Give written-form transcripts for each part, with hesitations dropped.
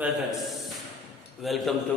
Well friends, welcome to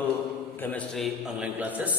chemistry online classes.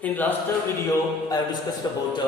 In last video I have discussed about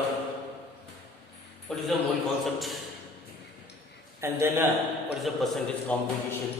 what is the mole concept and then what is the percentage composition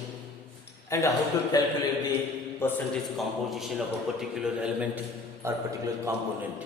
and how to calculate the percentage composition of a particular element or particular component.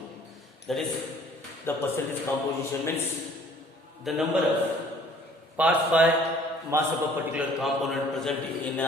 That is, the percentage composition means the number of parts by mass of a particular component present in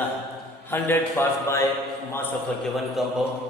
100 parts by mass of a given compound.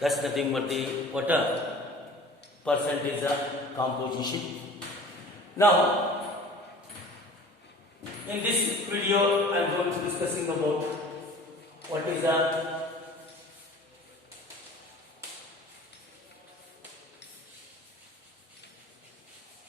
That's nothing but the what a percentage composition. Now, in this video, I am going to discussing about what is a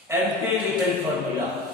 empirical formula.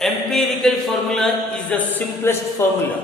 Empirical formula is the simplest formula.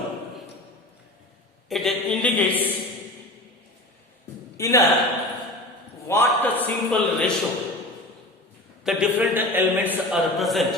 It indicates in a what a simple ratio the different elements are present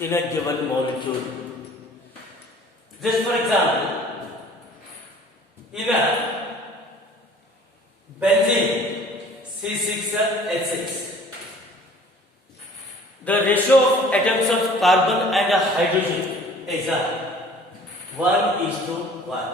in a given molecule. Just for example, in a benzene C6H6, the ratio of atoms of carbon and hydrogen is 1:1.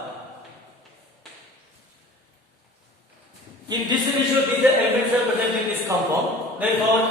In this ratio, these elements are present in this compound. Therefore,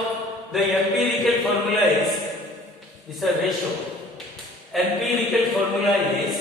the empirical formula is this a ratio. Empirical formula is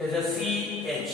a CH.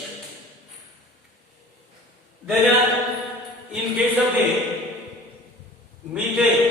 Then, in case of the methane,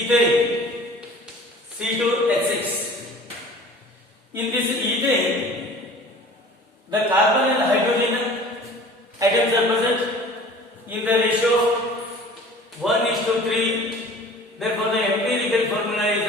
ethane, C2H6. In this ethane, the carbon and hydrogen atoms are present in the ratio 1:3. Therefore, the empirical formula is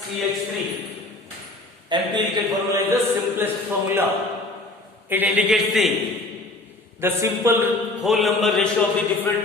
CH3. Empirical formula is the simplest formula. It indicates the simple whole number ratio of the different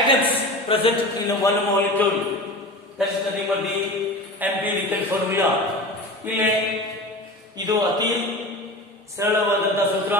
atoms present in one molecule. That is nothing but the empirical formula. ಇಲ್ಲಿ ಇದು ಅತಿ ಸರಳವಾದಂತಹ ಸೂತ್ರ.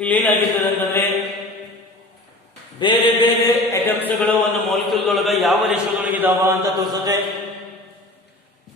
ಇಲ್ಲಿ ಏನಾಗಿರ್ತದೆ ಅಂತಂದ್ರೆ ಬೇರೆ ಬೇರೆ ಅಟಮ್ಸ್ಗಳು ಒಂದು molecule ಒಳಗ ಯಾವ ರೇಷಿಯೋದೊಳಗಿದಾವ ಅಂತ ತೋರಿಸುತ್ತೆ.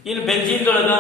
ಇನ್ನು ಬೆಂಜೀನ್ದೊಳಗ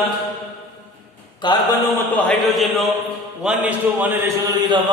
ಕಾರ್ಬನ್ ಮತ್ತು ಹೈಡ್ರೋಜನ್ 1:1 ರೇಷಿಯೋದೊಳಗಿದಾವ.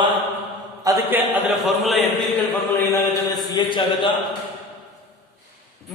ಅದಕ್ಕೆ ಅದರ ಫಾರ್ಮುಲಾ ಎಂಪಿರಿಕಲ್ ಫಾರ್ಮುಲಾ ಏನಾಗುತ್ತೆ ಅಂದ್ರೆ CH ಆಗುತ್ತಾ.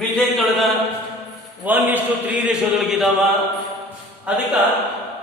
ಮಿಥೇನ್ ಒಳಗ 1:3 ರೇಷಿಯೋದೊಳಗಿದಾವ. ಅದಕ್ಕೆ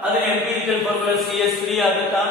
ಅದರ ಎಂಪಿರಿಕಲ್ ಫಾರ್ಮುಲಾ CH3 ಆಗುತ್ತಾ.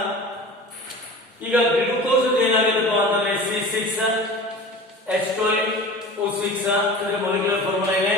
ಈಗ ಗ್ಲೂಕೋಸ್ ಏನಾಗುತ್ತಪ್ಪ ಅಂತಂದ್ರೆ C6H12O6 ಅದರ ಮಾಲಿಕ್ಯುಲರ್ ಫಾರ್ಮುಲಾ ಇದೆ.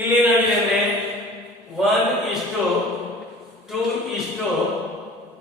ಇಲ್ಲಿ ಏನಾಗಿದೆ ಅಂದ್ರೆ 1:2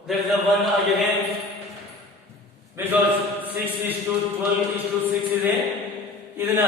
there is a 1 ಆಗಿದೆ. because 6:12:6 ಇದೆ. ಇದನ್ನ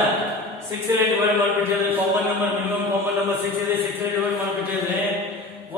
6 ರಲ್ಲಿ ಡಿವೈಡ್ ಮಾಡಿಬಿಟ್ಟಿದ್ರೆ common number minimum common number 6 ಇದೆ. 6 ರಲ್ಲಿ ಡಿವೈಡ್ ಮಾಡಿಬಿಟ್ಟಿದ್ರೆ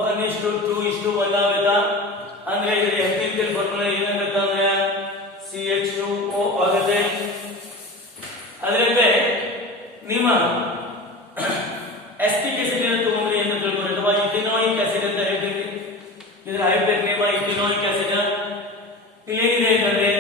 1:2:1 ಆಗುತ್ತಾ. ಅಂದ್ರೆ ಇದರ ಎಂಪಿರಿಕಲ್ ಫಾರ್ಮುಲಾ ಏನಾಗುತ್ತೆ ಅಂದ್ರೆ CH2O ಆಗುತ್ತೆ. ಅದರಂತೆ ನಿಮ್ಮ ಎಸ್ಟಿಕ್ ಆಸಿಡ್ ಅನ್ನು ತಗೊಂಡ್ರೆ ಏನು ತಿಳ್ಕೊಳ್ಳಿ ಅಥವಾ ಇಥಿನೋಯಿಕ್ ಆಸಿಡ್ ಅಂತ ಹೇಳ್ತೀವಿ. ಇದರ ಹೈಬ್ರಿಡ್ ನೇಮ್ ಇಥಿನೋಯಿಕ್ ಆಸಿಡ್. ಏನಿದೆ ಅಂತಂದ್ರೆ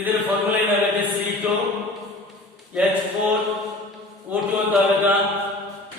ಇದರ ಫಾರ್ಮುಲಾ ಏನಾಗುತ್ತೆ C2H4O2 ಅಂತ ಆಗುತ್ತಾ.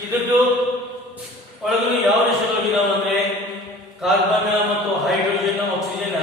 ಇದದ್ದು ಒಳಗೂ ಯಾವ ರೇಷಿಯೋದೊಳಗಿದಾವ ಅಂದ್ರೆ ಕಾರ್ಬನ್ ಮತ್ತು ಹೈಡ್ರೋಜನ್ ಆಕ್ಸಿಜನ್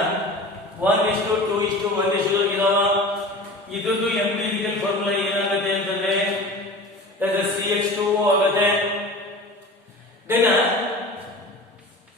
1:2:1 ರೇಷಿಯೋದೊಳಗಿದಾವ. ಇದದ್ದು ಎಂಪಿರಿಕಲ್ ಫಾರ್ಮುಲಾ ಏನಾಗುತ್ತೆ ಅಂತಂದ್ರೆ CH2O ಆಗುತ್ತೆ. ದೆನ್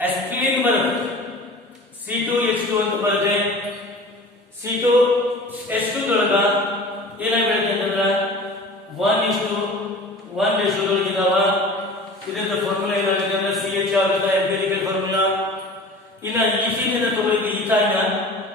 ಆಸ್ಪಿರಿನ್ ಬರುತ್ತೆ C2H2 ಅಂತ ಬರುತ್ತೆ. C2H2 ದೊಳಗ ಏನಾಗುತ್ತೆ ಅಂತಂದ್ರೆ 1:1 ರೇಷಿಯೋದೊಳಗಿದಾವ. ಇದರ ಫಾರ್ಮುಲಾ ಏನಾಗುತ್ತೆ ಅಂದ್ರೆ CH ಆಗುತ್ತೆ ಎಂಪಿರಿಕಲ್ ಫಾರ್ಮುಲಾ. ಇನ್ನ ಈಥೀನ್ ಅನ್ನು ತಗೊಳ್ಳಿ, ಈಥೈನ್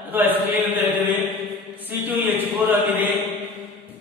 ಅಥವಾ ಆಸ್ಪಿರಿನ್ ಅಂತ ಹೇಳ್ತೀವಿ. C2H4 ಆಗಿದೆ.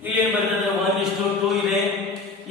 ಇಲ್ಲಿ ಏನು ಬರ್ತದೆ ಅಂದ್ರೆ 1:2 ಇದೆ.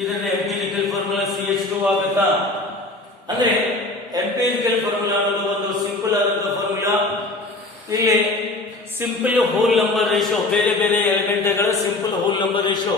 ಇದರ ಎಂಪಿರಿಕಲ್ ಫಾರ್ಮುಲಾ CH2 ಆಗುತ್ತಾ. ಅಂದ್ರೆ ಎಂಪಿರಿಕಲ್ ಫಾರ್ಮುಲಾ ಅನ್ನೋದು ಒಂದು ಸಿಂಪಲ್ ಆದಂತಹ ಫಾರ್ಮುಲಾ. ಇಲ್ಲಿ ಸಿಂಪಲ್ ಹೋಲ್ ನಂಬರ್ ರೇಷಿಯೋ, ಬೇರೆ ಬೇರೆ ಎಲಿಮೆಂಟ್ಗಳ simple whole number ratio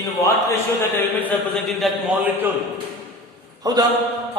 in what ratio that elements are present in that molecule. ಹೌದಾ?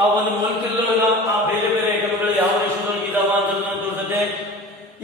ಆ ಒಂದು ಮಾಲಿಕ್ಯೂಲ್ ಒಳಗ ಆ ಬೇರೆ ಬೇರೆ ಐಟಮ್ಗಳು ಯಾವ ರೇಷಿಯೋ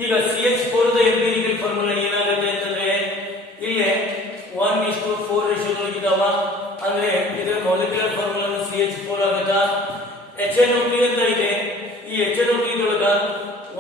ಈಗ CH4 ದ ಎಂಪಿರಿಕಲ್ ಫಾರ್ಮುಲಾ ಏನಾಗುತ್ತೆ ಅಂತಂದ್ರೆ ಇಲ್ಲಿ 1:4 ರೇಷಿಯೋದೊಳಗಿದಾವ ಅಂದ್ರೆ ಇದರ ಮಾಲಿಕ್ಯುಲರ್ ಫಾರ್ಮುಲಾ CH4 ಆಗುತ್ತಾ. HNO3 ಅಂತ ಇದೆ, ಈ HNO3 ದೊಳಗ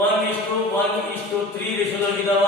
1:1:3 ರೇಷಿಯೋದೊಳಗಿದಾವ.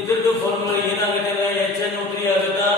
ಇದರದ್ದು ಫಾರ್ಮುಲಾ ಏನಾಗುತ್ತೆ ಅಂದ್ರೆ HNO3 ಆಗುತ್ತಾ.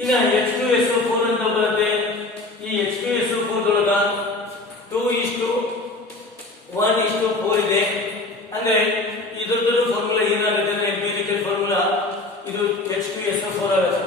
ಇನ್ನ H2SO4 ಅಂತ ಬರುತ್ತೆ, ಈ H2SO4 ದೊಳಗ 2:1:4 ಇದೆ. ಅಂದ್ರೆ ಇದರದ್ದು ಫಾರ್ಮುಲಾ ಏನಾಗುತ್ತೆ ಅಂದ್ರೆ ಎಂಪಿರಿಕಲ್ ಫಾರ್ಮುಲಾ ಇದು H2SO4 ಆಗುತ್ತೆ.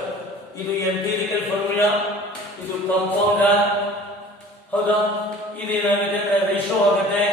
ಇದು ಎಂಪಿರಿಕಲ್ ಫಾರ್ಮುಲಾ, ಇದು ಕಾಂಪೌಂಡ್ ಹೌದಾ. ಇದು ಏನಾಗುತ್ತೆ ಅಂದ್ರೆ ರೇಷಿಯೋ ಆಗುತ್ತೆ.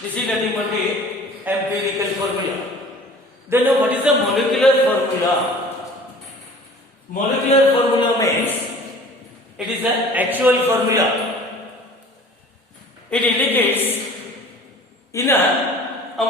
This is nothing but the empirical formula. Then what is the molecular formula? Molecular formula means it is the actual formula. It indicates in a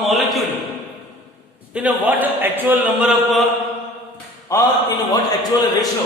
molecule in a what actual number of or in what actual ratio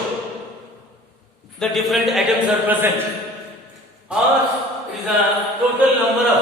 the different atoms are present, or it is a total number of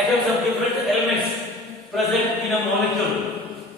atoms of different elements present in a molecule.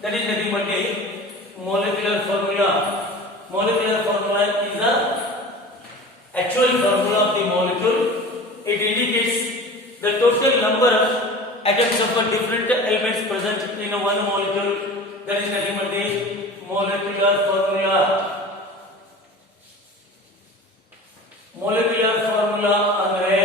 That is nothing but a molecular formula. Molecular formula is the actual formula of the molecule. It indicates the total number of atoms of different elements present in one molecule. That is nothing but the molecular formula. Molecular formula ಅಂದ್ರೆ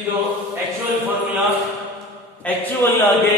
ಇದು actual formula. Actual ಆಗಿ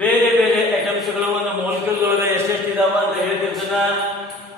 ಬೇರೆ ಬೇರೆ atoms ಗಳು ಒಂದು molecule ಒಳಗೆ ಎಷ್ಟೆಷ್ಟು ಇದಾವ ಅಂತ ಹೇಳ್ತಿರ್ತಾನ,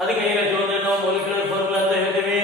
ಅದಕ್ಕೆ ಏನಂತೀವಿ ಅಂದ್ರೆ ನಾವು ಮಾಲಿಕ್ಯುಲರ್ ಫಾರ್ಮುಲಾ ಅಂತ ಹೇಳ್ತೀವಿ.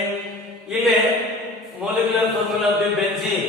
ಇಲ್ಲಿ molecular formula of the benzene.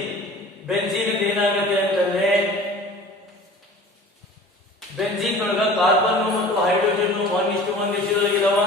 Benzene ಏನಾಗುತ್ತೆ ಅಂತಂದ್ರೆ ಬೆಂಜೀನ್ ಒಳಗ ಕಾರ್ಬನ್ ಮತ್ತು ಹೈಡ್ರೋಜನ್ 1:1 ರೇಷಿಯೋದಲ್ಲಿ ಇದಾವ.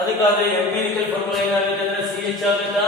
ಅದಕ್ಕಾದ್ರೆ ಎಂಪಿರಿಕಲ್ ಫಾರ್ಮುಲಾ ಏನಾಗುತ್ತೆ ಅಂದ್ರೆ CH ಆಗುತ್ತಾ.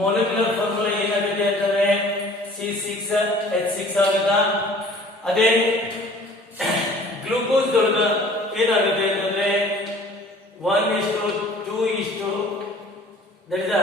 ಮಾಲಿಕ್ಯುಲರ್ ಫಾರ್ಮುಲಾ ಏನಾಗುತ್ತೆ ಅಂತಂದ್ರೆ C6H6 ಆಗುತ್ತಾ. ಅದೇ ಗ್ಲೂಕೋಸ್ ದೊಳಗ ಏನಾಗುತ್ತೆ ಅಂತಂದ್ರೆ 1:2 that is a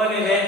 1 ಇದೆ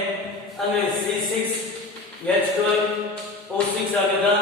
ಅಂದ್ರೆ C6H12O6 ಆಗುತ್ತಾ.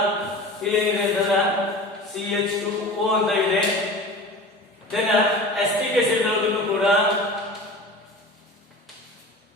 ಇಲ್ಲಿ ಏನಿದೆ ಅಂತಂದ್ರೆ CH2O ಅಂತ ಇದೆ. ದೆನ್ ಅಸಿಟಿಕ್ ಆಸಿಡ್ ನಲ್ಲೂ ಕೂಡ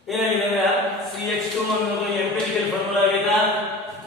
ಏನಾಗಿದೆ ಅಂದ್ರೆ CH2 ಅನ್ನೋದು ಎಂಪಿರಿಕಲ್ ಫಾರ್ಮುಲಾ ಆಗಿದೆ.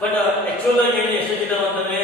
ಬಟ್ ಆಕ್ಚುಯಲ್ ಆಗಿ ಏನು ಎಷ್ಟಿದಾವ ಅಂತಂದ್ರೆ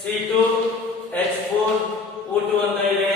C2H4O2 ಅಂತ ಇದೆ.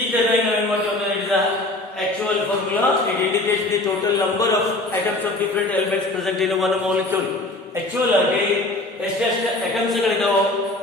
ಈ ತರ ನಾವು ಏನು ಮಾಡ್ತೀವಿ ಅಂದ್ರೆ it is the actual formula. It indicates the total number of atoms of different elements present in one molecule. Actual ಆಗಿ ಎಷ್ಟೆಷ್ಟು ಅಟಮ್ಸ್ ಗಳಿದಾವೋ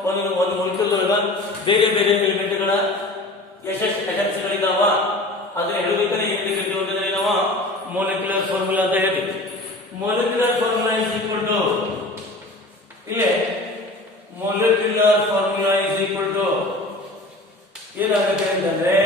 ಒಂದು ಮಾಲಿಕ್ಯೂಲ್ ಒಳಗ ಬೇರೆ ಬೇರೆ ಎಲಿಮೆಂಟ್ ಗಳ ಎಷ್ಟೆಷ್ಟು ಅಟಮ್ಸ್ ಗಳಿದಾವ ಅದನ್ನ ಹೇಳಬೇಕಾದ್ರೆ ಏನ್ ಹೇಳ್ತೀವಿ ಅಂದ್ರೆ ನಾವು ಮಾಲಿಕ್ಯುಲರ್ ಫಾರ್ಮುಲಾ ಅಂತ ಹೇಳ್ತೀವಿ. Molecular formula is equal to ಇಲ್ಲಿ molecular formula is equal to ಏನಾಗುತ್ತೆ ಅಂತಂದ್ರೆ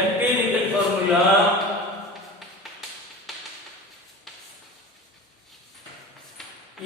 ಎಂಪಿರಿಕಲ್ ಫಾರ್ಮುಲಾ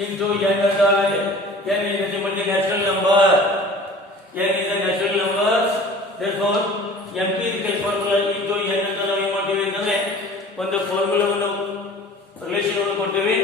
into n ಅಂತ ಆಗುತ್ತೆ. n is the natural number. n is a natural number. Therefore empirical formula into n ಅಂತ ನಾವು ಏನು ಮಾಡ್ತೀವಿ ಅಂತಂದ್ರೆ ಒಂದು ಫಾರ್ಮುಲಾವನ್ನು ರಿಲೇಶನ್ ಅನ್ನು ಕೊಡ್ತೀವಿ.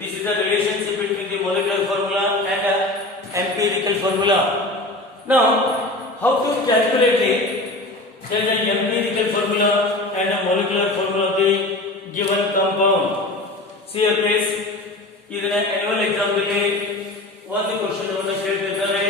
This is the relationship between the molecular formula and empirical formula. Now how to calculate it? There is an empirical formula and a molecular formula of the given compound. See here please. ಇದನ್ನ annual exam ದಲ್ಲಿ ಒಂದು question ಅನ್ನು ಕೇಳ್ತಿದ್ದಾರೆ.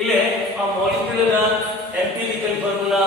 ಇಲ್ಲಿ ಆ molecular empirical formula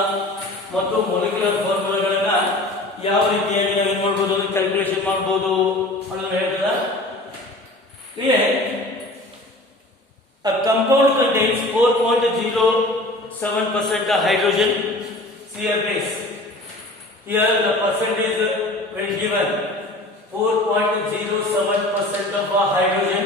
ಮತ್ತು molecular ಫಾರ್ಮುಲಾಗಳನ್ನ ಯಾವ ರೀತಿಯಾಗಿ ನಾವು ಏನು ಮಾಡಬಹುದು ಅಂತ ಕ್ಯಾಲ್ಕುಲೇಷನ್ ಮಾಡಬಹುದು ಅನ್ನೋದನ್ನ ಹೇಳ್ತದ. ಇಲ್ಲಿ a compound contains 4.07% hydrogen. See here please. Here the percentage will given 4.07% of hydrogen.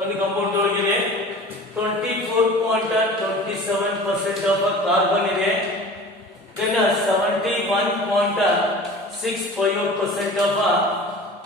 ಒಂದು ಕಾಂಪೌಂಡ್ ಒಳಗಿದೆ 24.27% of carbon ಇದೆ. then 71.65% of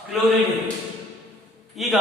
chlorine ಇದೆ. ಈಗ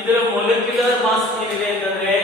ಇದರ ಮೊಲೆಕ್ಯುಲರ್ ಮಾಸ್ ಏನಿದೆ ಅಂತಂದ್ರೆ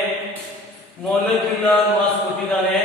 ಮೊಲೆಕ್ಯುಲರ್ ಮಾಸ್ ಕೊಟ್ಟಿದ್ದಾನೆ.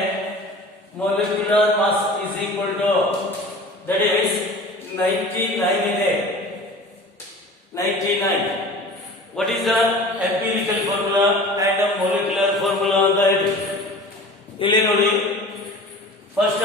Molecular mass is equal to that is 99 ಇದೆ. 99 what is the empirical formula and the molecular formula ಅಂತ ಹೇಳಿ ಇಲ್ಲಿ ನೋಡಿ ಫಸ್ಟ್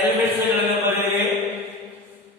ಎಲಿಮೆಂಟ್ಸ್ ಗಳನ್ನು ಬರೆಯಿರಿ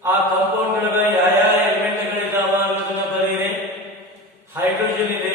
ಆ ಕಾಂಪೌಂಡ್ ಗಳ ಯಾವ ಎಲಿಮೆಂಟ್ ಗಳಿದಾವ ಅನ್ನೋದನ್ನ ಬರೆಯಿರಿ ಹೈಡ್ರೋಜನ್ ಇದೆ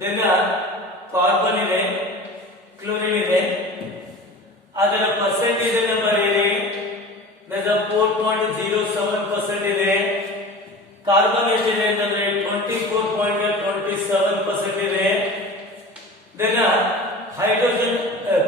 ದೆನ್ ಕಾರ್ಬನ್ ಇದೆ ಕ್ಲೋರಿನ್ ಇದೆ ಅದರ ಪರ್ಸೆಂಟೇಜ್ ಅನ್ನು ಬರೆಯಿರಿ ದಟ್ 4.07% ಇದೆ ಕಾರ್ಬನ್ ಎಷ್ಟಿದೆ ಅಂತಂದ್ರೆ 24.27% ಇದೆ ದೆನ್ ಹೈಡ್ರೋಜನ್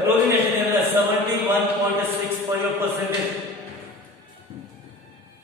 ಕ್ಲೋರಿನ್ ಎಷ್ಟಿದೆ ಅಂದ್ರೆ 71.65% ಇದೆ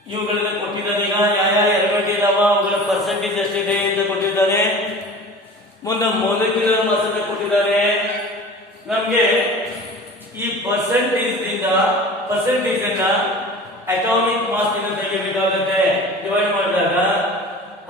ಇವುಗಳನ್ನು ಕೊಟ್ಟಿದ್ದಾರೆ ಈಗ ಯಾವ ಎಲಿಮೆಂಟ್ ಇದಾವ ಅವುಗಳ ಪರ್ಸೆಂಟೇಜ್ ಎಷ್ಟಿದೆ ಅಂತ ಕೊಟ್ಟಿದ್ದಾರೆ ಮುಂದೆ ಮೊಲೆಕ್ಯುಲರ್ ಮಾಸ್ ಅನ್ನು ಕೊಟ್ಟಿದ್ದಾರೆ ನಮಗೆ ಈ ಪರ್ಸೆಂಟೇಜ್ ಅನ್ನ ಅಟಾಮಿಕ್ ಮಾಸ್ ಇಂದ ತೆಗೆಯಬೇಕಾಗುತ್ತೆ ಡಿವೈಡ್ ಮಾಡಿದಾಗ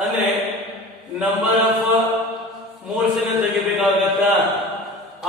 ಅಂದ್ರೆ ನಂಬರ್ ಆಫ್ ಮೋಲ್ಸ್ ಅನ್ನು ತೆಗೆಯಬೇಕಾಗತ್ತ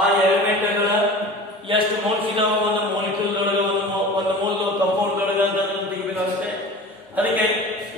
ಆ ಎಲಿಮೆಂಟ್ ಗಳ ಎಷ್ಟು ಮೋಲ್ಸ್ ಇದಾವ ಒಂದು ಮಾಲಿಕ್ಯೂಲ್ ಒಳಗೆ ಒಂದು ಮೋಲ್ ಕಾಂಪೌಂಡ್ ಒಳಗೆ ಅಂತ ತೆಗೆಯಬೇಕಾಗುತ್ತೆ ಅದಕ್ಕೆ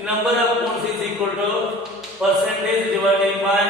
number of moles is equal to percentage divided by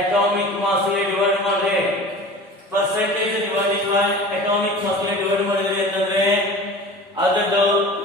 atomic mass divide ಮಾಡ್ರಿ percentage divided by atomic mass divide ಮಾಡಿದ್ರೆ ಅಂತಂದ್ರೆ ಅದರದ್ದು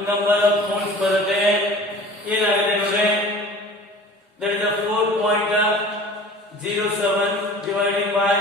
ನಂಬರ್ ಆಫ್ ಮೋಲ್ಸ್ ಬರುತ್ತೆ ಏನಾಗುತ್ತೆ ಅಂದ್ರೆ that is a 4.07 divided by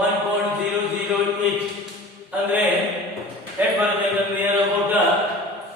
1.008 ಅಂದ್ರೆ ಎಷ್ಟು ಬರುತ್ತೆ ಅಂದ್ರೆ ನಿಯರ್ ಅಬೌಟ್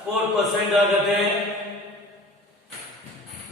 4% ಆಗುತ್ತೆ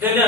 then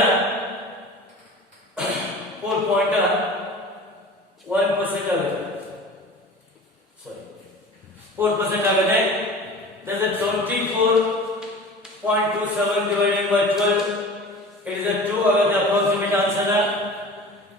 4.1% ಆಗುತ್ತೆ ಸಾರಿ 4% ಆಗುತ್ತೆ that is a 24.27 divided by 12 it is a 2 ಆಗುತ್ತೆ approximate answer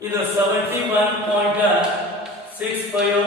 ಇದು 71.65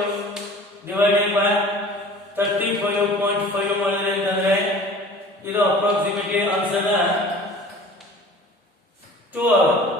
divided by 35.5 ಮಾಡಿದ್ರೆ ಅಂತಂದ್ರೆ ಇದು approximately answer 2 ಆಗುತ್ತೆ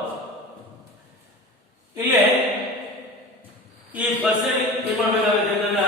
ಇಲ್ಲಿ ಈ ಪರ್ಸೆಂಟ್ ಏನು ಮಾಡಬೇಕಾಗುತ್ತೆ ಅಂತಂದ್ರೆ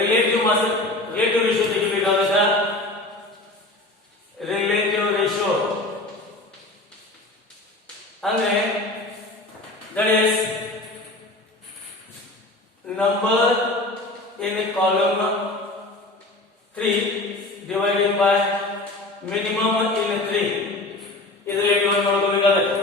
ರಿಲೇಟಿವ್ ಮಾಸ್ ರೇಟಿವ್ ರೇಷಿಯೋ ತೆಗಿಬೇಕಾಗುತ್ತೆ ರಿಲೇಟಿವ್ ರೇಷಿಯೋ ಅಂದ್ರೆ that is number in column 3 divided by minimum in 3 ಇದರಲ್ಲಿ ಡಿವೈಡ್ ಮಾಡ್ಕೋಬೇಕಾಗುತ್ತೆ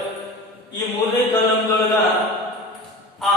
ಈ ಮೂರನೇ ಕಾಲಮ್ ಒಳಗ ಆ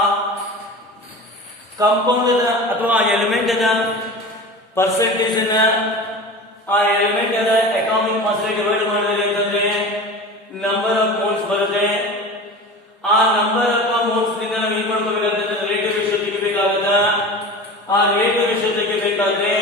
ಕಾಂಪೌಂಡ್ ಅಥವಾ ಎಲಿಮೆಂಟ್ ಅದ ಪರ್ಸೆಂಟೇಜ್ ಅನ್ನ ಆ ಎಲಿಮೆಂಟ್ ಅದ ಅಟಾಮಿಕ್ ಮಾಸ್ ಡಿವೈಡ್ ಮಾಡಿದ್ರೆ ಅಂತಂದ್ರೆ ನಂಬರ್ ಆಫ್ ಮೋಲ್ಸ್ ಬರುತ್ತೆ ಆ ನಂಬರ್ ಆಫ್ ಮೋಲ್ಸ್ ನಿಂದ ನಾವು ಏನ್ ಮಾಡ್ಕೋಬೇಕಾಗುತ್ತೆ ರಿಲೇಟಿವ್ ರೇಷಿಯೋ ತೆಗಿಬೇಕಾಗುತ್ತೆ ಆ ರಿಲೇಟಿವ್ ರೇಷಿಯೋ ತೆಗಿಬೇಕಾದ್ರೆ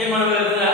ಏನ್ ಮಾಡ್ಬೇಕಾಗುತ್ತೆ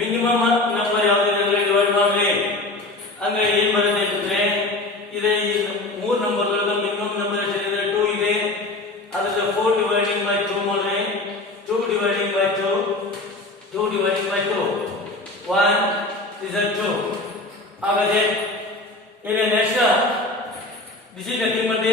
ಮಿನಿಮಮ್ ನಂಬರ್ ಯಾವ್ದಿದೆ ಡಿವೈಡ್ ಮಾಡ್ರಿ ಅಂದ್ರೆ ಏನ್ ಬರುತ್ತೆ ಅಂತಂದ್ರೆ ಇದೆ ಈ ಮೂರು ನಂಬರ್ ಮಿನಿಮಮ್ ನಂಬರ್ ಎಷ್ಟಿದೆ 2 ಇದೆ ಅದರ 4 ಡಿವೈಡಿಂಗ್ ಬೈ 2 ಮಾಡ್ರಿ 2 dividing by 2 2 dividing by 2 1 is a 2 ಹಾಗಾದ್ರೆ ಇಲ್ಲಿ next this is nothing but a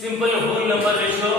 simple whole number ratio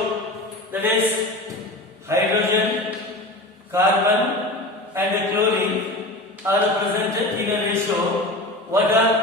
that is hydrogen carbon and chlorine are present in a ratio what are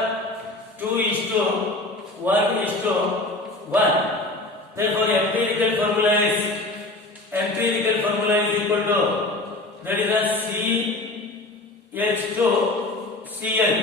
2:1:1 therefore empirical formula is equal to that is a CH2Cl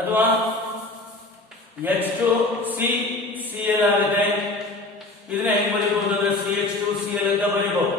ಅಥವಾ H2CCl ಆಗುತ್ತೆ ಇದನ್ನ ಹೆಂಗ್ ಬರೀಬಹುದು ಅಂದ್ರೆ CH2Cl ಅಂತ ಬರೀಬಹುದು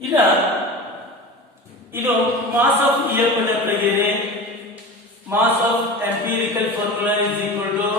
ಈಗ ಇದು mass of EF ಅನ್ನು ತೆಗೆಯಿರಿ mass of empirical formula is equal to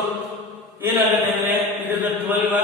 ಏನಾಗುತ್ತೆ ಅಂದ್ರೆ ಇದರ 12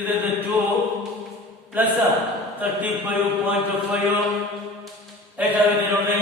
ಇದರ 2 ಪ್ಲಸ್ 35.5 ಎಷ್ಟಾಗುತ್ತೆ ನೋಡಿ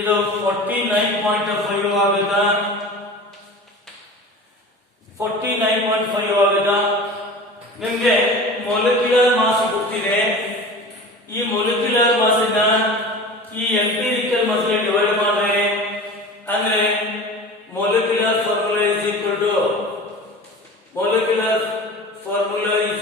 ಇದು 49.5 ಆಗುತ್ತಾ 49.5 ಆಗುತ್ತಾ ನಿಮಗೆ ಮೊಲೆಕ್ಯುಲರ್ ಮಾಸ್ ಗೊತ್ತಿದೆ ಈ ಮೊಲೆಕ್ಯುಲರ್ ಮಾಸ್ ಅನ್ನ ಈ ಎಂಪಿರಿಕಲ್ ಮಾಸ್ ಗೆ ಡಿವೈಡ್ ಮಾಡಿದ್ರೆ ಅಂದ್ರೆ molecular formula is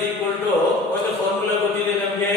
equal to ಒಂದು ಫಾರ್ಮುಲಾ ಗೊತ್ತಿದೆ ನಮಗೆ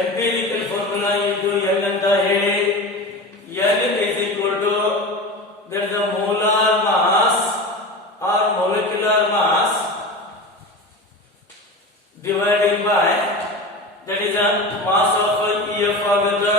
ಎಂಪಿರಿಕಲ್ ಫಾರ್ಮುಲಾ ಇಂಟು N ಅಂತ ಹೇಳಿ N is equal to that is the molar mass dividing by that is the mass of EF ಆಗುತ್ತೆ.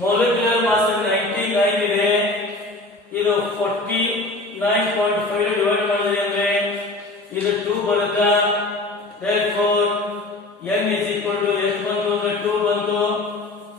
molecular mass 99 ಇದೆ, ಇದು 49.5 ಡಿವೈಡ್ ಮಾಡಿದ್ರೆ ಅಂದ್ರೆ ಇದು 2 ಬರುತ್ತೆ. therefore n is equal to ಎಷ್ಟು ಬಂತು ಅಂದ್ರೆ 2 ಬಂತು.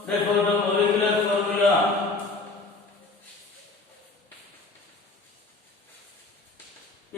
therefore the molecular formula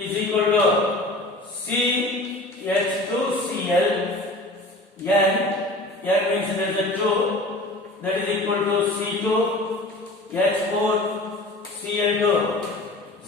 is equal to CH2Cl. n means there is a 2, that is equal to C2H4Cl2.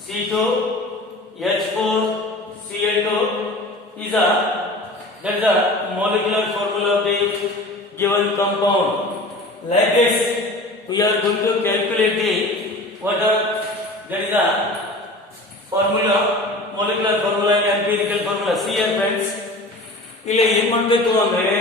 C2H4Cl2 is that is the molecular formula of the given compound. Like this, we are going to calculate the what are that is the formula, molecular formula and empirical formula. See here friends, ಇಲ್ಲಿ ಏನು ಮಾಡಬೇಕು ಅಂದ್ರೆ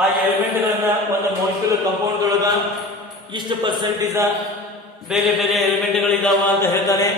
ಆ element ಗಳನ್ನ ಒಂದು molecular compound ಒಳಗ ಇಷ್ಟು percentage ಬೇರೆ ಬೇರೆ ಎಲಿಮೆಂಟ್ ಗಳಿದಾವ ಅಂತ ಹೇಳ್ತಾರೆ.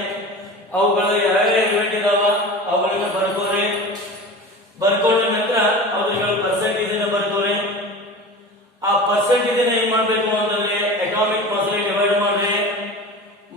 ಅವುಗಳ ಯಾವ ಎಲಿಮೆಂಟ್ ಇದಾವ ಅವುಗಳನ್ನ ಬರ್ಕೋರೆ. ಬರ್ಕೊಂಡ ನಂತರ ಅವುಗಳ ಪರ್ಸೆಂಟೇಜ್ ಅನ್ನ ಬರ್ಕೋರೆ. ಆ ಪರ್ಸೆಂಟೇಜ್ ಅನ್ನ ಏನ್ ಮಾಡ್ಬೇಕು ಅಂತಂದ್ರೆ ಅಟಾಮಿಕ್ ಮಾಸ್ ಅಲ್ಲಿ ಡಿವೈಡ್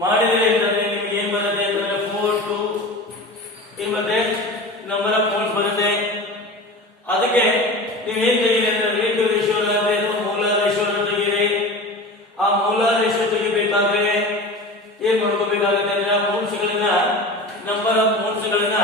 ಮಾಡಿದ್ರೆ ಅಂತಂದ್ರೆ ನಿಮ್ಗೆ ಏನ್ ಬರುತ್ತೆ ಅಂತಂದ್ರೆ 4 2 ಮತ್ತೆ ನಂಬರ್ ಆಫ್ ಮೋಲ್ಸ್ ಬರುತ್ತೆ. ಅದಕ್ಕೆ ನೀವೇನ್ ತೆಗೀರಿ ಅಂದ್ರೆ ರೇಟಿಯೋ ರೇಷಿಯೋ ಅಂದ್ರೆ ಮೋಲಾರ್ ರೇಷಿಯೋ ತೆಗೀರಿ. ಆ ಮೋಲಾರ್ ರೇಷಿಯೋ ತೆಗಿಬೇಕಾದ್ರೆ ಏನ್ ಮಾಡ್ಕೋಬೇಕಾಗುತ್ತೆ ಅಂದ್ರೆ ಮೋಲ್ಸ್ ಗಳನ್ನ ನಂಬರ್ ಆಫ್ ಮೋಲ್ಸ್ ಗಳನ್ನ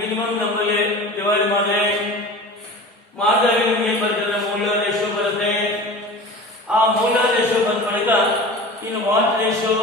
ಮಿನಿಮಮ್ ನಂಬರ್ ಡಿವೈಡ್ ಮಾಡಿದಾಗ ನಿಮ್ಗೆ ಏನ್ ಬರುತ್ತೆ ಅಂದ್ರೆ ಮೋಲಾರ್ ರೇಷಿಯೋ ಬರುತ್ತೆ. ಆ ಮೋಲಾರ್ ರೇಷಿಯೋ ಬಂದ ಬಳಿಕ ಇನ್ what ratio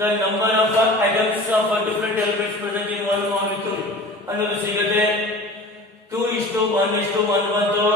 the number of atoms of different elements present in one molecule ಅನ್ನೋದು ಸಿಗುತ್ತೆ. 2:1:1 ಬಂತು.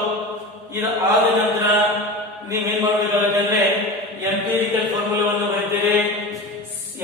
ಇದು ಆದ ನಂತರ ನೀವೇನ್ ಮಾಡಬೇಕಾಗುತ್ತೆ ಅಂದ್ರೆ ಎಂಪಿರಿಕಲ್ ಫಾರ್ಮುಲಾವನ್ನು ಬರೀತೀರಿ.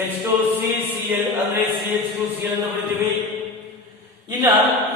H2CCl ಅಂದ್ರೆ CH2Cl ಅನ್ನು ಬರೀತೀವಿ. ಇನ್ನ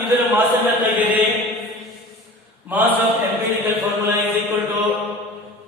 ಇದರ ಮಾಸ್ ಅನ್ನು ತೆಗೆಯಿರಿ. mass of empirical formula is equal to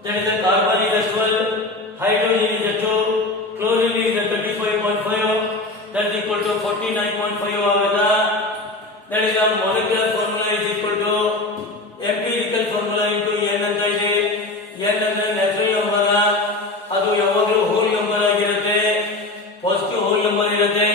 that is the carbon is 12, hydrogen is 2, chlorine is 35.5, that is equal to 49.5 ಆಗುತ್ತಾ. that is the molecular formula is equal to empirical formula into n ಅಂತ ಇದೆ. n ಅಂದ್ರೆ natural number, ಅದು ಯಾವಾಗಲೂ whole number ಆಗಿರುತ್ತೆ, positive whole number ಇರುತ್ತೆ.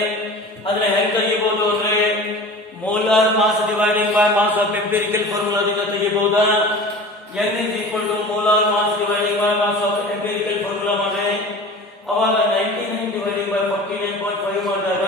ಅದನ್ನ ಹೆಂಗ್ ತೆಗಿಬಹುದು ಅಂದ್ರೆ molar mass divided by mass of empirical formula ದಿಂದ ತೆಗಿಬಹುದಾ. n is equal to molar mass divided by mass of empirical formula ಮಾಡಿದ್ರೆ ಅವಾಗ 99 divided by 49.5 ಮಾಡಿದಾಗ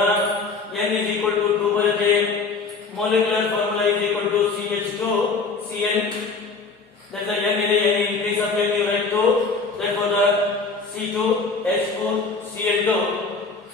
n is equal to 2 ಬರುತ್ತೆ. molecular formula is equal to CH2Cl. that the n is n in place of n you write 2. therefore the C2H4Cl2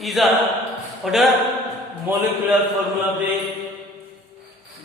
is a what a molecular formula of the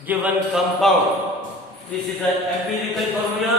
given compound. This is an empirical formula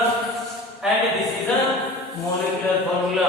and this is a molecular formula.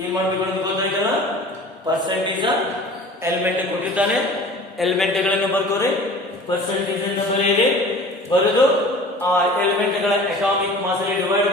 ಏನು ಮಾಡಬೇಕು ಅಂತ ಗೊತ್ತಾಯ್ತಲ್ಲ. Percentage element ಕೊಟ್ಟಿದ್ದಾನೆ, element ಗಳನ್ನು ಬರ್ಕೋರಿ, percentage ಅನ್ನು ಬರೆಯಿರಿ. ಬರೆದು ಆ ಎಲಿಮೆಂಟ್ ಗಳ ಅಟಾಮಿಕ್ ಮಾಸ್ ಅಲ್ಲಿ ಡಿವೈಡ್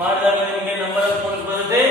ಮಾಡಿದಾಗ ನಿಮಗೆ ನಂಬರ್ ಆಫ್ ಮೋಲ್ಸ್ ಬರುತ್ತೆ.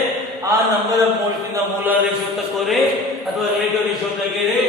ಆ ನಂಬರ್ ಆಫ್ ಮೋಲ್ಸ್ ಇಂದ ಮೋಲಾರ್ ರೇಷಿಯೋ ತಕ್ಕೋರಿ ಅಥವಾ ರಿಲೇಟಿವ್ ರೇಷಿಯೋ ತೆಗೀರಿ.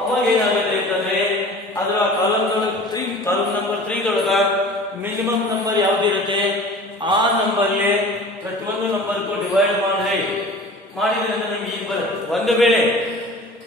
ಅವಾಗ ಏನಾಗುತ್ತೆ ಅಂತಂದ್ರೆ ಅದರ ಕಾಲಮ್ ನಂಬರ್ 3 ದೊಳಗ ಮಿನಿಮಮ್ ನಂಬರ್ ಯಾವ್ದಿರುತ್ತೆ ಆ ನಂಬರ್ ಪ್ರತಿಯೊಂದು ನಂಬರ್ ಡಿವೈಡ್ ಮಾಡಿದ್ರೆ ನಿಮ್ಗೆ ಈಗ ಬರುತ್ತೆ. ಒಂದು ವೇಳೆ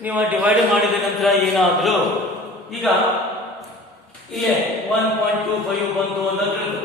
ನೀವು ಡಿವೈಡ್ ಮಾಡಿದ ನಂತರ ಏನಾದ್ರು ಈಗ ಇಲ್ಲಿ 1.25 ಬಂತು ಅಂತ ತಿಳಿದು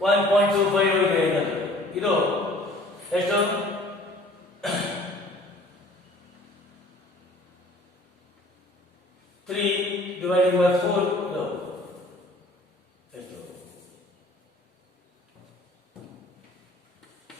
1.25 ಇದೆ. ಇದು ಎಷ್ಟು 3 divided by 4 no.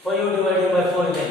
5 divided by 4 ಇದೆ.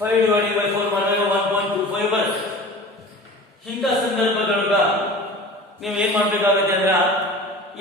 5 divided by 4 ಮಾಡಿದಾಗ 1.25 ಬರುತ್ತೆ. ಇಂಥ ಸಂದರ್ಭದೊಳಗ ನೀವು ಏನ್ ಮಾಡ್ಬೇಕಾಗುತ್ತೆ ಅಂದ್ರೆ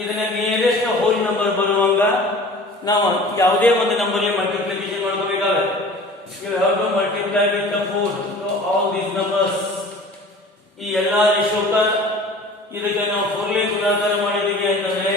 ಇದನ್ನ ನಿಯರೆಸ್ಟ್ ಹೋಲ್ ನಂಬರ್ ಬರುವಂಗ ನಾವು ಯಾವುದೇ ಒಂದು ನಂಬರ್ ಮಲ್ಟಿಪ್ಲಿಕೇಶನ್ ಮಾಡ್ಕೋಬೇಕಾಗುತ್ತೆ. you have to multiply with the 4 so all these numbers ಈ ಎಲ್ಲಾ ರೇಷಿಯೋಕ ಇದಕ್ಕೆ ನಾವು 4 ಲೆ ಗುಣಾಕಾರ ಮಾಡಿದೀವಿ ಅಂತಂದ್ರೆ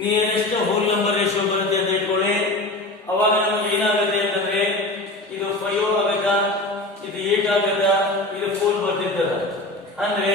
ನಿಯರೆಸ್ಟ್ ಹೋಲ್ ನಂಬರ್ ರೇಷಿಯೋ ಬರುತ್ತೆ ಅಂತ ಇಟ್ಕೊಳ್ಳಿ. ಅವಾಗ ನಮಗೆ ಏನಾಗುತ್ತೆ ಅಂತಂದ್ರೆ ಇದು 5 ಆಗುತ್ತಾ, ಇದು 8 ಆಗುತ್ತಾ, ಇದು 4 ಬರ್ತಿರ್ತದ. ಅಂದ್ರೆ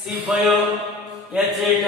C5 C5 H8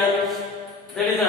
that is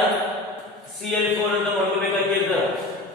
Cl4 ಅಂತ ಮಾಡ್ಕೋಬೇಕಾಗಿರ್ತದೆ.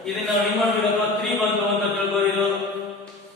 ಇದನ್ನ ನಾವು ಏನು ಮಾಡಬೇಕು? 3 ಬಂತು ಅಂತ ತಿಳ್ಕೊಳ್ಳಿ. ಇದು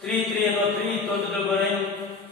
3 ಅಥವಾ 3 ಇತ್ತು ಅಂತ ತಿಳ್ಕೊಳ್ಳಿ.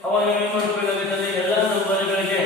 ಅವಾಗ ಏನು ಮಾಡ್ಕೋಬೇಕಾಗುತ್ತೆ ಅಂದ್ರೆ ಎಲ್ಲ ನಂಬರ್ಗಳಿಗೆ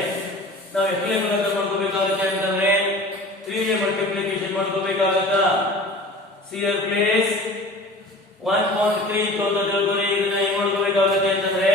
ನಾವು ಎಕ್ಲೆ ಗುಣಾಕಾರ ಮಾಡ್ಕೋಬೇಕಾಗುತ್ತೆ. ಅಂತಂದ್ರೆ 3 ನೇ ಮಲ್ಟಿಪ್ಲಿಕೇಶನ್ ಮಾಡ್ಕೋಬೇಕಾಗುತ್ತಾ? Cl ಪ್ಲಸ್ 1.3 ಇತ್ತು ಅಂತ ತಿಳ್ಕೊಳ್ಳಿ. ಇದನ್ನ ಏನು ಮಾಡ್ಕೋಬೇಕಾಗುತ್ತೆ ಅಂತಂದ್ರೆ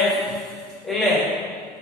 ಇಲ್ಲೇ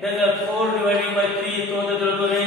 then 4 divided by 3 ಇತ್ತು ಅಂತ ತಿಳ್ಕೊಳ್ಳಿ.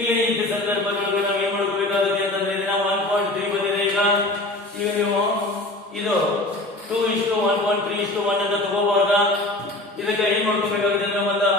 ಇಲ್ಲಿ ಈ ಸಂದರ್ಭದಲ್ಲಿ ನಾವು ಏನು ಮಾಡ್ಕೋಬೇಕಾಗುತ್ತೆ ಅಂತಂದ್ರೆ ಇದನ್ನ 1.3 ಬಂದಿದೆ. ಈಗ ನೀವು ಇದು 2:1.3:1 ಅಂತ ತಗೋಬಹುದು. ಇದಕ್ಕೆ ಏನು ಮಾಡ್ಕೋಬೇಕಾಗುತ್ತೆ ಅಂದ್ರೆ ಒಂದು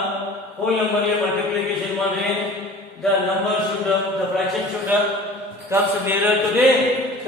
ಹೋಲ್ ನಂಬರ್ ಗೆ ಮಲ್ಟಿಪ್ಲಿಕೇಶನ್ ಮಾಡಿ. the number should the fraction should comes nearer to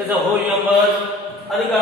the whole number. ಅದಕ್ಕೆ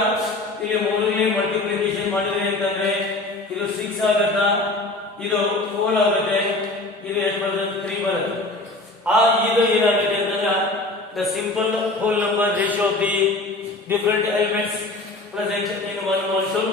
ಇಲ್ಲಿ 3 ನೇ ಮಲ್ಟಿಪ್ಲಿಕೇಶನ್ ಮಾಡಿದ್ರೆ ಅಂತಂದ್ರೆ ಇದು 6 ಆಗುತ್ತಾ, ಇದು 4 ಆಗುತ್ತೆ, ಇದು ಎಷ್ಟು ಬರುತ್ತೆ? 3 ಬರುತ್ತೆ. ಇದು ಏನಾಗುತ್ತೆ ಅಂತಂದ್ರೆ the simple whole number ratio of the different elements present in one molecule.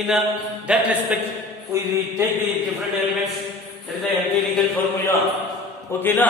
In that respect we take the different elements, that is the empirical formula. Okay na?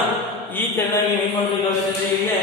ಈ ತರ ನೀವು ಏನು ಮಾಡಬೇಕಾಗುತ್ತೆ? ಇಲ್ಲಿ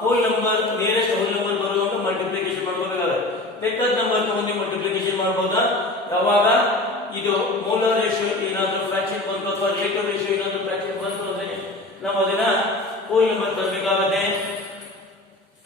whole number nearest whole number ಬರುವಾಗ multiplication ಮಾಡ್ಕೋಬೇಕಾಗುತ್ತೆ. ಬೇಕಾದ number ತಗೊಂಡು ಮಲ್ಟಿಪ್ಲಿಕೇಶನ್ ಮಾಡಬಹುದಾ? ಯಾವಾಗ ಇದು ಮೋಲಾರ್ ರೇಷಿಯೋ ಏನಾದರೂ ಫ್ರಾಕ್ಷನ್ ಬಂತು ಅಥವಾ ರಿಲೇಟಿವ್ ರೇಷಿಯೋ ಏನಾದರೂ ಫ್ರಾಕ್ಷನ್ ಬಂತು ಅಂದ್ರೆ ನಾವು ಅದನ್ನ ಹೋಲ್ ನಂಬರ್ ತರಬೇಕಾಗುತ್ತೆ.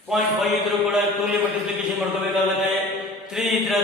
0.5 ಇದ್ರೂ ಕೂಡ 2 ನೇ ಮಲ್ಟಿಪ್ಲಿಕೇಶನ್ ಮಾಡ್ಕೋಬೇಕಾಗುತ್ತೆ. 3 ಇದ್ರೆ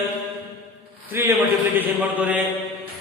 3 ನೇ ಮಲ್ಟಿಪ್ಲಿಕೇಶನ್ ಮಾಡ್ಕೋರಿ.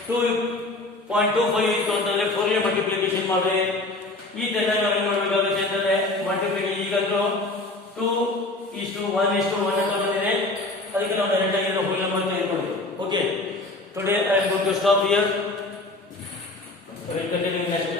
2.25 ಇತ್ತು ಅಂತಂದ್ರೆ 4 ನೇ ಮಲ್ಟಿಪ್ಲಿಕೇಶನ್ ಮಾಡ್ರಿ. ಈ ತರ ನಾವು ಏನು ಮಾಡಬೇಕಾಗುತ್ತೆ ಅಂತಂದ್ರೆ ಮಲ್ಟಿಪ್ಲಿಕೇಶನ್ ಈಗಂತೂ 2:1:1 ಅಂತ ಬಂದಿದೆ. ಅದಕ್ಕೆ ನಾವು ಡೈರೆಕ್ಟ್ ಆಗಿ ಹೋಲ್ ನಂಬರ್ ತೆಗೆದುಕೊಳ್ಳಿ. Okay, today I am going to stop here. We will continue next